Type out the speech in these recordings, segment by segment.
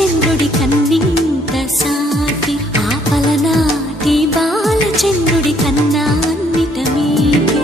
బాలచంద్రుడి కన్నింత సాటి ఆపలనాటి బాలచంద్రుడి కన్నా అన్నిట మీటి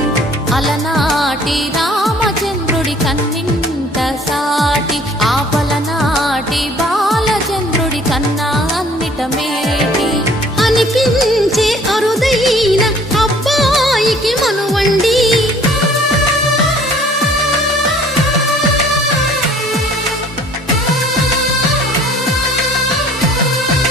అలనాటి రామచంద్రుడి కన్నింత సాటి ఆపలనాటి బాలచంద్రుడి కన్నా అన్నిట మేటి అనిపించే అరుదైన అబ్బాయికి మనువండి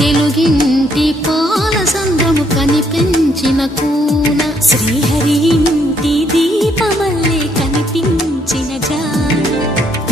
తెలుగింటి పాలసంద్రము కనిపించిన కూన శ్రీహరి ఇంటి దీపమల్లే కనిపించిన జాడ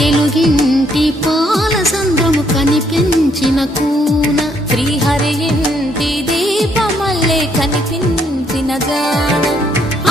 తెలుగింటి పాలసంద్రము కనిపించిన కూన శ్రీహరి ఇంటి దీపమల్లే కనిపించిన జాడ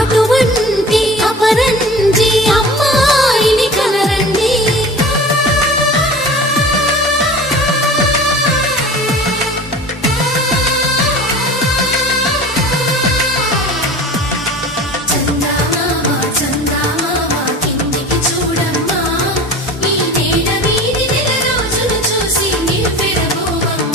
అటువంటి అపరంజి అమ్మాయిని కనరండి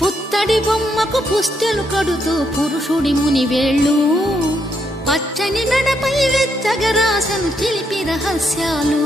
పుత్తడి బొమ్మకు పుస్తెలు కడుతూ పురుషుడి ముని వేళ్ళు పచ్చని నడపై వెచ్చగరాసను చిలిపి రహస్యాలు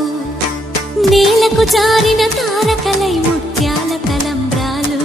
నేలకు జారిన తారకలై ముత్యాల తలంబ్రాలు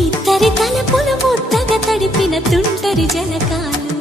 ఇద్దరి తలపులు ముద్దగా తడిపిన తుంటరి జలకాలు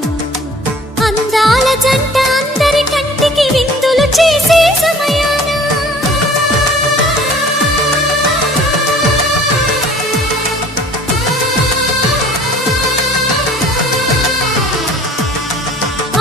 అందాల జంట అందరి కంటికి విందులు చేసే సమయాన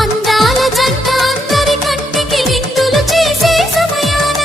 అందాల జంట అందరి కంటికి విందులు చేసే సమయాన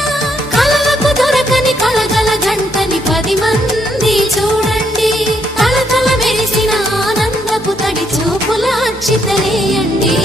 కలలకు దొరకని కలగల జంటని 10 మంది చూడండి తలతల మెరిసిన ఆనందపు తడి చూపుల అక్షితలేయండి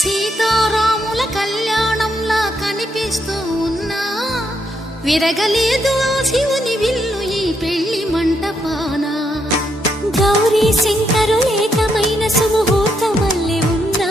సీతారాముల కళ్యాణంలా కనిపిస్తూ ఉన్నా విరగలేదు ఆ శివుని విల్లు ఈ పెళ్లి మంటపాన గౌరీ శంకరులేకమైన సుముహూర్తమల్లె ఉన్నా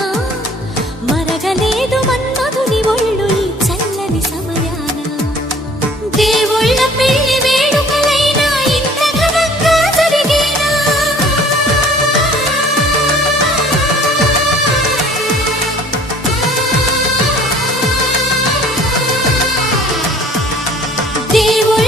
మరగలేదు మన్మధుని ఒళ్ళు ఈ చల్లని సమయాన దేవుళ్ళ పెళ్లి వేడుకలైనా ఇంత ఘనంగా జరిగేనా దేవుళ్ళ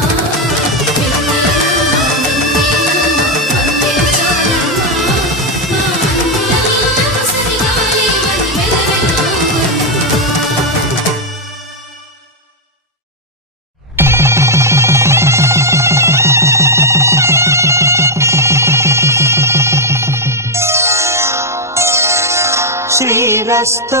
శ్రీరస్తు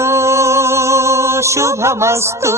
శుభమస్తు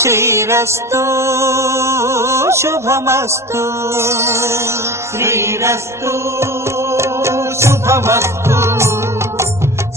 శ్రీరస్తు శుభమస్తు శ్రీరస్తు శుభమస్తు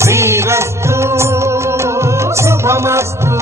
శ్రీరస్తు శుభమస్తు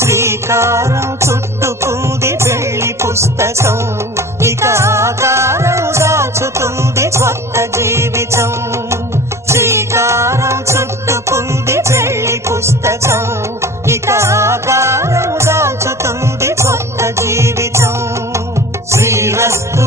శ్రీకారం చుట్టుకుంది పెళ్లి పుస్తకం ఇక ఆకారం దాచుతుంది కొత్త జీవితం శ్రీకారం చుట్టుకుంది పెళ్లి పుస్తకం ఇక ఆకారం దాచుతుంది కొత్త జీవితం శ్రీరస్తు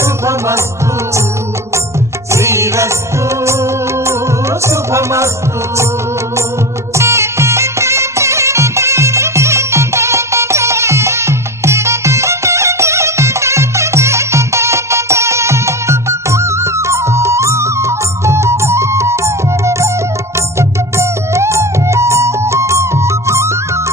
శుభమస్తు శ్రీరస్తు శుభమస్తు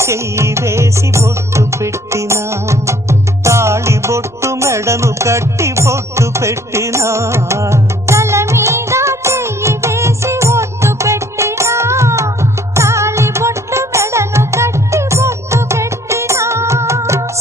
చెయ్యి వేసి బొట్టు పెట్టినా తాళి బొట్టు మెడను కట్టి బొట్టు పెట్టినా తల మీద చెయ్యి వేసి బొట్టు పెట్టినా తాళి బొట్టు మెడను కట్టి బొట్టు పెట్టినా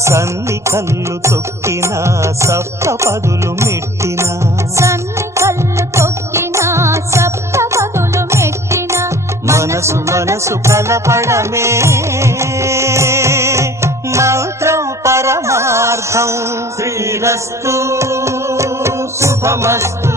సన్ని కళ్ళు తొక్కినా సప్త పదులు మెట్టినా సన్ని కళ్ళు తొక్కినా సప్త పదులు మెట్టినా మనసు మనసు కలపడమే మంత్రం పరమార్థం శ్రీరస్తు శుభమస్తు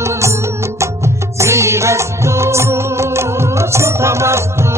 శ్రీరస్తు శుభమస్తు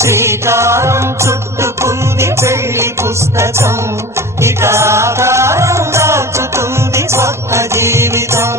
శ్రీకారం చుట్టుకుంది పెళ్లి పుస్తకం ఇక ఆకారం దాచుతుంది కొత్త జీవితం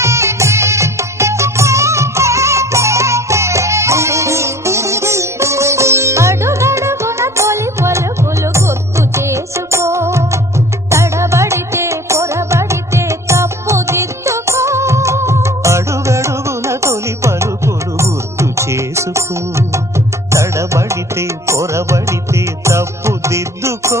తడబడితే పొరబడితే తప్పు దిద్దుకో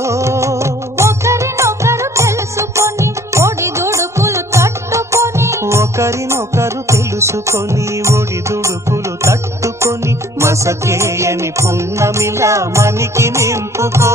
ఒకరినొకరు తెలుసుకొని ఒడిదుడుకులు తట్టుకొని ఒకరినొకరు తెలుసుకొని ఒడిదుడుకులు తట్టుకొని మసకేయని పున్నమిలా మనికి నింపుకో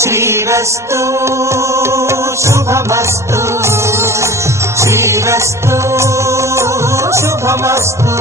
శ్రీరస్తు శుభమస్తు శ్రీరస్తు శుభమస్తు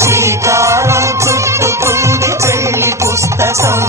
శ్రీకారం చుట్టుకుంది పెళ్లి పుస్తకం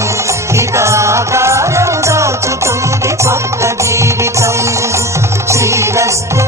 ఇక ఆకారం దాచుతుంది కొత్త జీవితం శ్రీరస్తు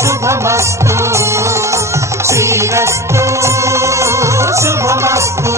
శుభమస్తు శ్రీరస్తు శుభమస్తు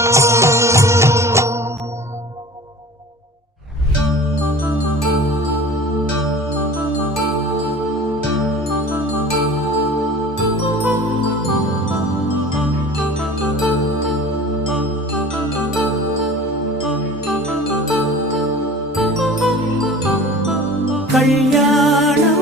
కళ్యాణం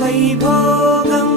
వైభోగం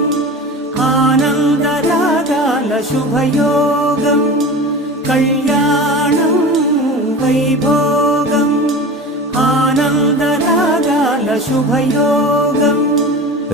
ఆనందరాగాల శుభయోగం కళ్యాణం వైభోగం ఆనందరాగాల శుభయోగం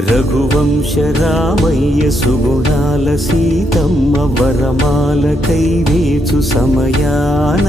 రఘువంశ రామయ్య సుగుణాల సీతమ్మ వరమాల కైవేచు సమయాన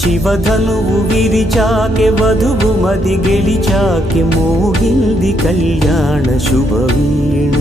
శివధనువు విరిచాకె వధువు మది గెలిచాకె మోగింది కళ్యాణ శుభవీణ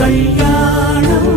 కళ్యాణం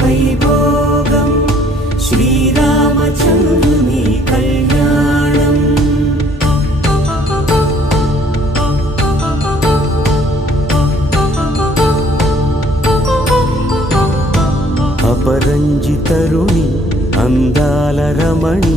వైభోగం శ్రీరామచంద్రుని కళ్యాణం అపరంజి తరుణి అందాల రమణి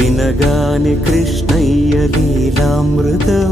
వినగానే కృష్ణయ్య లీలామృతం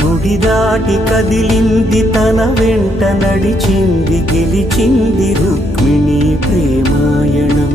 గుడి దాటి కదిలింది తన వెంట నడిచింది గెలిచింది రుక్మిణి ప్రేమాయణం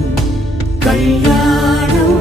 కళ్యాణం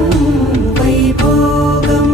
వైభోగం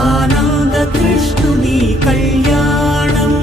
ఆనంద కృష్ణుని కళ్యాణం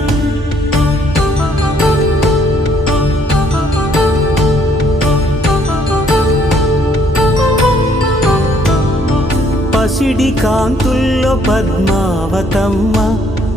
పసిడి కాంతుల్లో పద్మావతమ్మ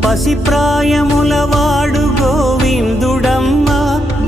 పసిప్రాయముల వాడు గోవిందుడమ్మ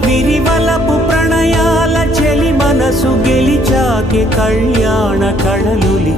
విరివలపు ప్రణయాల చెలి మనసు గెలిచాకే కళ్యాణ కళలులికినాడమ్మ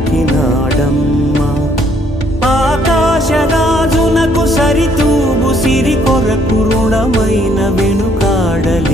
ఆకాశరాజునకు సరితూగు సిరి కొరకు రుణమైన వెనుకాడలేదమ్మా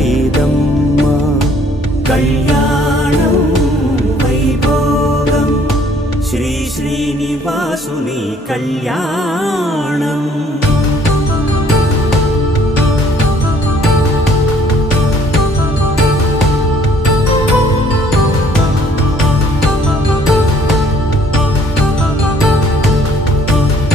కళ్యాణం వైభోగం శ్రీ శ్రీనివాసుని కళ్యాణం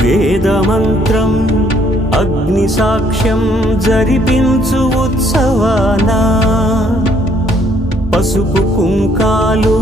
వేదమంత్రం అగ్ని సాక్ష్యం జరిపించు ఉత్సవానా పసుపు కుంకాలు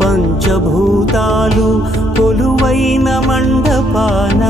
పంచభూతాలు కొలువైన మండపాన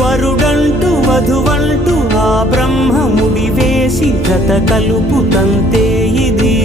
వరుడంటూ వధువంటూ ఆ బ్రహ్మముడి వేసి జత కలుపుతంతే ఇది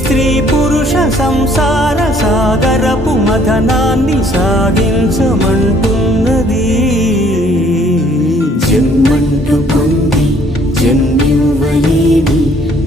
స్త్రీ పురుష సంసార సాగరపు మథనాన్ని సాగించమంటున్నది జన్మంటూ పొంది జన్మివ్వలేని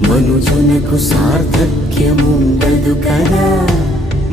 మనుజునకు సార్థక్యముండదు కదా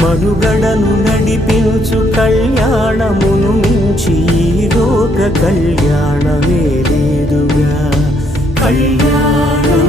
మనుగడను నడిపించు కళ్యాణమును మించి ఈ లోక కళ్యాణమే లేదుగా కళ్యాణం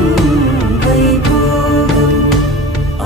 వైభోగం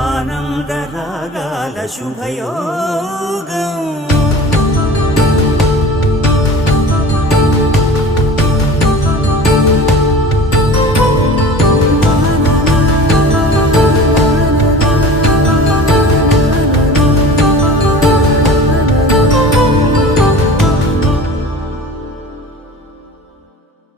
ఆనందరాగాల శుభయోగం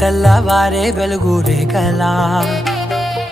తెల్లవారే వెలుగు రేఖలా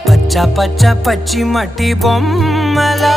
పచ్చ పచ్చ పచ్చి మట్టి బొమ్మలా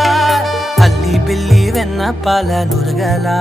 అల్లి బిల్లి వెన్న పాల నురగలా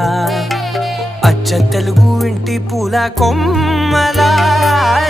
అచ్చ తెలుగు ఇంటి పూల కొమ్మలా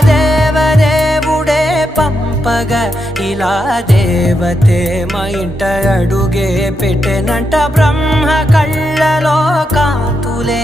దేవదేవుడే పంపగా ఇలా దేవతే మా ఇంట అడుగే పెట్టెనంట బ్రహ్మ కళ్ళలో కాంతులే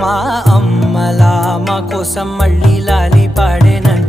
మా అమ్మలా మా కోసం మళ్ళీ లాలి పాడేనంట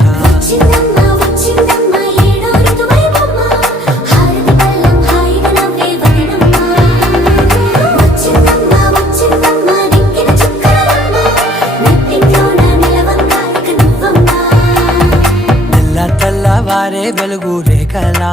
తెల్లవారే వెలుగు రేఖలా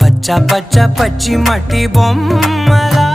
పచ్చ పచ్చ పచ్చి మట్టి బొమ్మలా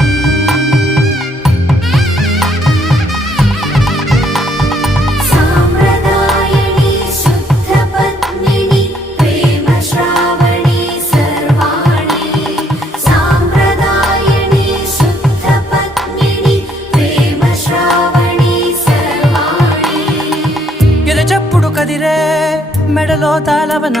మెడలో తాళవన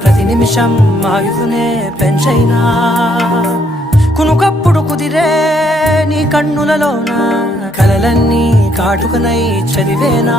ప్రతి నిమిషం ఆయుధునే పెంచైనా కునుకప్పుడు కుదిరే నీ కన్నులలోన కలలన్నీ కాటుకనై చదివేనా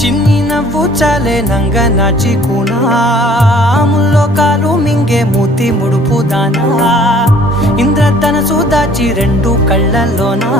చిన్ని నవ్వు చాలే నంగ నాచి కూనాముల్లో కాలు మింగే మూతి ముడుపు దానా ఇంద్రధనసు దాచి రెండు కళ్ళల్లోనా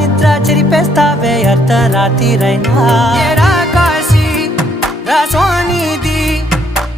నిద్ర చెరిపేస్తావే అర్ధరాత్రిరైనా సోనిది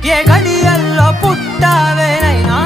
ఏ గడియల్లో పుట్టావేనైనా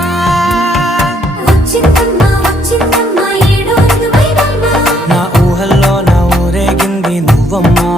వచ్చిందమ్మా వచ్చిందమ్మా ఏడో వైరమ్మా నా ఊహల్లో నా ఊరేగింది నువ్వమ్మా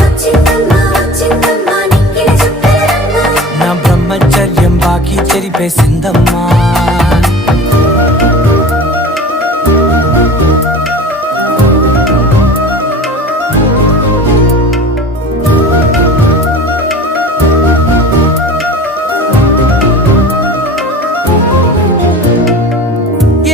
వచ్చిందమ్మా వచ్చిందమ్మా నిక్కిన చుక్కలమ్మా నా బ్రహ్మచర్యం బాకీ చెరిపేసిందమ్మా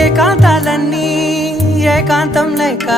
ఏకాంతాలన్నీ ఏకాంతం లేక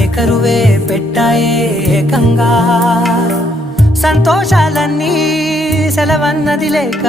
ఏకరువే పెట్టాయే ఏకంగా సంతోషాలన్నీ సెలవన్నది లేక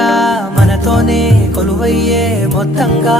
మనతోనే కొలువయ్యే మొత్తంగా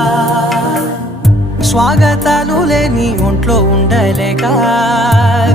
స్వాగతాలు లేని ఒంట్లో ఉండలేక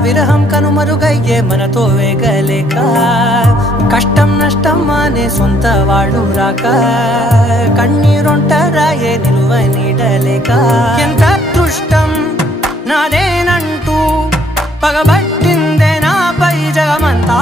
విరహం కనుమరుగయ్యే మనతో వేగలేక కష్టం నష్టం అనే సొంత వాడు రాక కన్నీరొంటరాయే నిలువ నీడలేక ఎంత అదృష్టం నాదేనంటూ పగబట్టిందే నాపై జగమంతా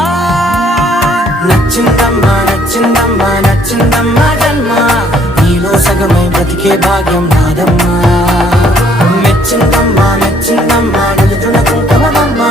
నచ్చిందమ్మా నచ్చిందమ్మా నచ్చిందమ్మా జన్మ నీలో సగమై బ్రతికే భాగ్యం నాదమ్మా మెచ్చిందమ్మా మెచ్చిందమ్మా నిలుతున్న కుంకుమమ్మా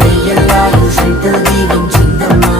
వెయ్యల్లాలు శంకరు దీవించిందమ్మా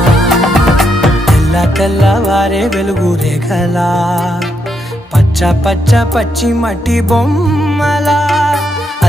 తెల్ల తెల్లవారే వెలుగు రేఖలా పచ్చ పచ్చ పచ్చి మట్టి బొమ్మలా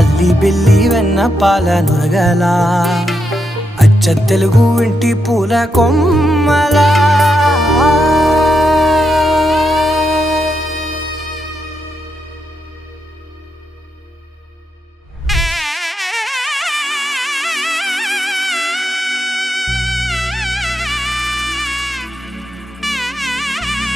అల్లి బిల్లి వెన్న పాల నురగలా అచ్చ తెలుగు ఇంటి పూల కొమ్మలా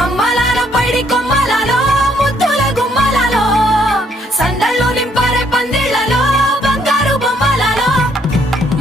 అమ్మలాల పైడి కొమ్మలలో ముద్దుల గుమ్మలలో సందళ్ళు నింపారే పందిళ్లలో బంగారు బొమ్మలలో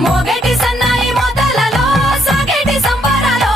మోగేటి సన్నాయి మోతలలో సాగేటి సంబరాలో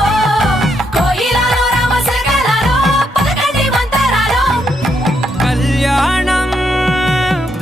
కోయిలలో రామశకలలో పలకండి మంతరాలో కళ్యాణం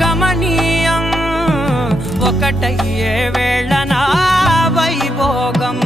గమనీయం ఒకటయ్యే వేళ నా వైభోగం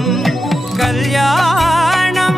కళ్యాణం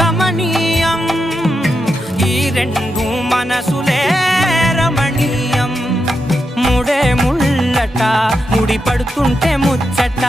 గమనీయం ఈ రెండు మనసులే రమణీయం ముడే ముళ్ళట ముడి పడుతుంటే ముచ్చట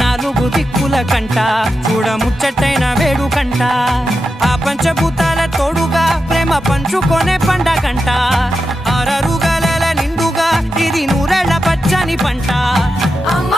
నాలుగు దిక్కుల కంట చూడ ముచ్చటైన వేడుకంట ఆ పంచభూతాల తోడుగా ప్రేమ పంచుకొనే పండగంట ఆరరుగల నిండుగా ఇది నూరెళ్ళ పచ్చని పంట అమ్మ